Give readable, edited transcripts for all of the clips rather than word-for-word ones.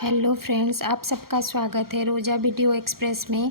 Hello friends, आप सबका स्वागत है रोज़ा वीडियो एक्सप्रेस में।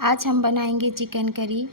आज हम बनाएंगे चिकन करी।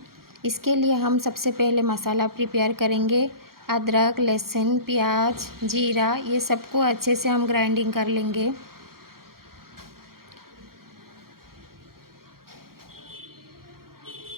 इसके लिए हम सबसे पहले मसाला प्रिपेयर करेंगे। अदरक, लहसुन, प्याज, जीरा, ये सबको अच्छे से हम ग्राइंडिंग कर लेंगे।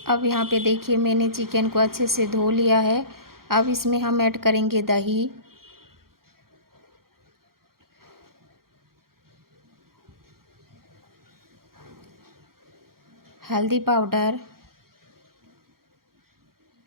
अब यहाँ पे देखिए, मैंने चिकन को अच्छे से धो लिया है। अब इसमें हम ऐड करेंगे दही, हल्दी powder,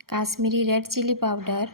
Kashmiri red chilli powder,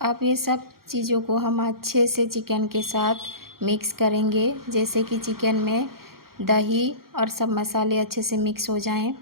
अब ये सब चीज़ों को हम अच्छे से चिकन के साथ मिक्स करेंगे, जैसे कि चिकन में दही और सब मसाले अच्छे से मिक्स हो जाएं।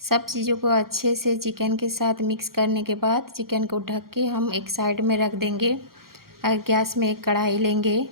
सब चीज़ों को अच्छे से चिकन के साथ मिक्स करने के बाद चिकन को ढक के हम एक साइड में रख देंगे और गैस में एक कढ़ाई लेंगे।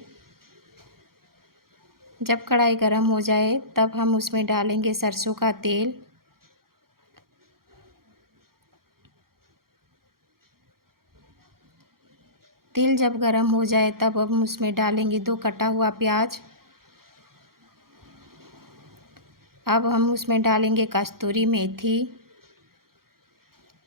जब कढ़ाई गर्म हो जाए तब हम उसमें डालेंगे सरसों का तेल। तेल जब गर्म हो जाए तब हम उसमें डालेंगे 2 कटा हुआ प्याज। अब हम उसमें डालेंगे कस्तूरी मेथी।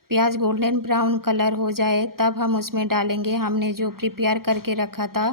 प्याज गोल्डन ब्राउन कलर हो जाए तब हम उसमें डालेंगे हमने जो प्रिपेयर करके रखा था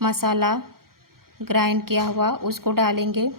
मसाला ग्राइंड किया हुआ, उसको डालेंगे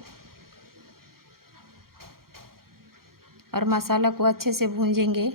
और मसाला को अच्छे से भूंजेंगे।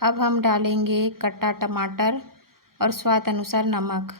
अब हम डालेंगे कटा टमाटर और स्वाद अनुसार नमक।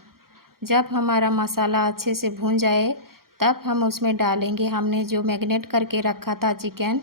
जब हमारा मसाला अच्छे से भून जाए तब हम उसमें डालेंगे हमने जो मैरिनेट करके रखा था चिकन।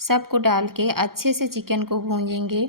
सबको डाल के अच्छे से चिकन को भूंजेंगे।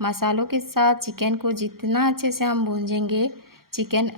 मसालों के साथ चिकन को जितना अच्छे से हम भूंजेंगे चिकन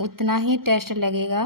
उतना ही टेस्ट लगेगा।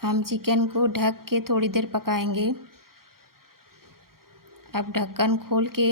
हम चिकन को ढक के थोड़ी देर पकाएंगे। अब ढक्कन खोल के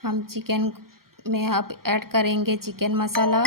हम चिकन में अब ऐड करेंगे चिकन मसाला।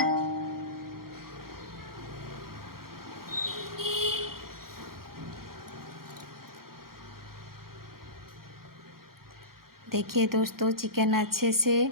देखिए दोस्तों, चिकन अच्छे से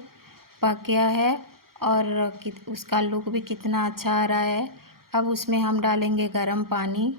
पक गया है और उसका लुक भी कितना अच्छा आ रहा है। अब उसमें हम डालेंगे गरम पानी।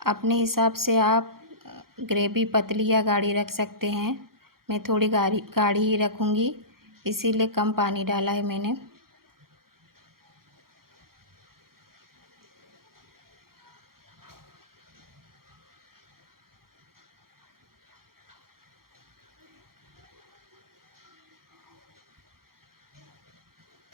अपने हिसाब से आप ग्रेवी पतली या गाढ़ी रख सकते हैं। मैं थोड़ी गाढ़ी ही रखूँगी, इसीलिए कम पानी डाला है मैंने।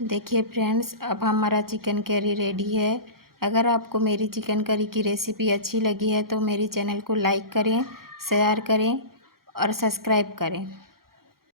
देखिए फ्रेंड्स, अब हमारा चिकन करी रेडी है। अगर आपको मेरी चिकन करी की रेसिपी अच्छी लगी है तो मेरी चैनल को लाइक करें, शेयर करें और सब्सक्राइब करें।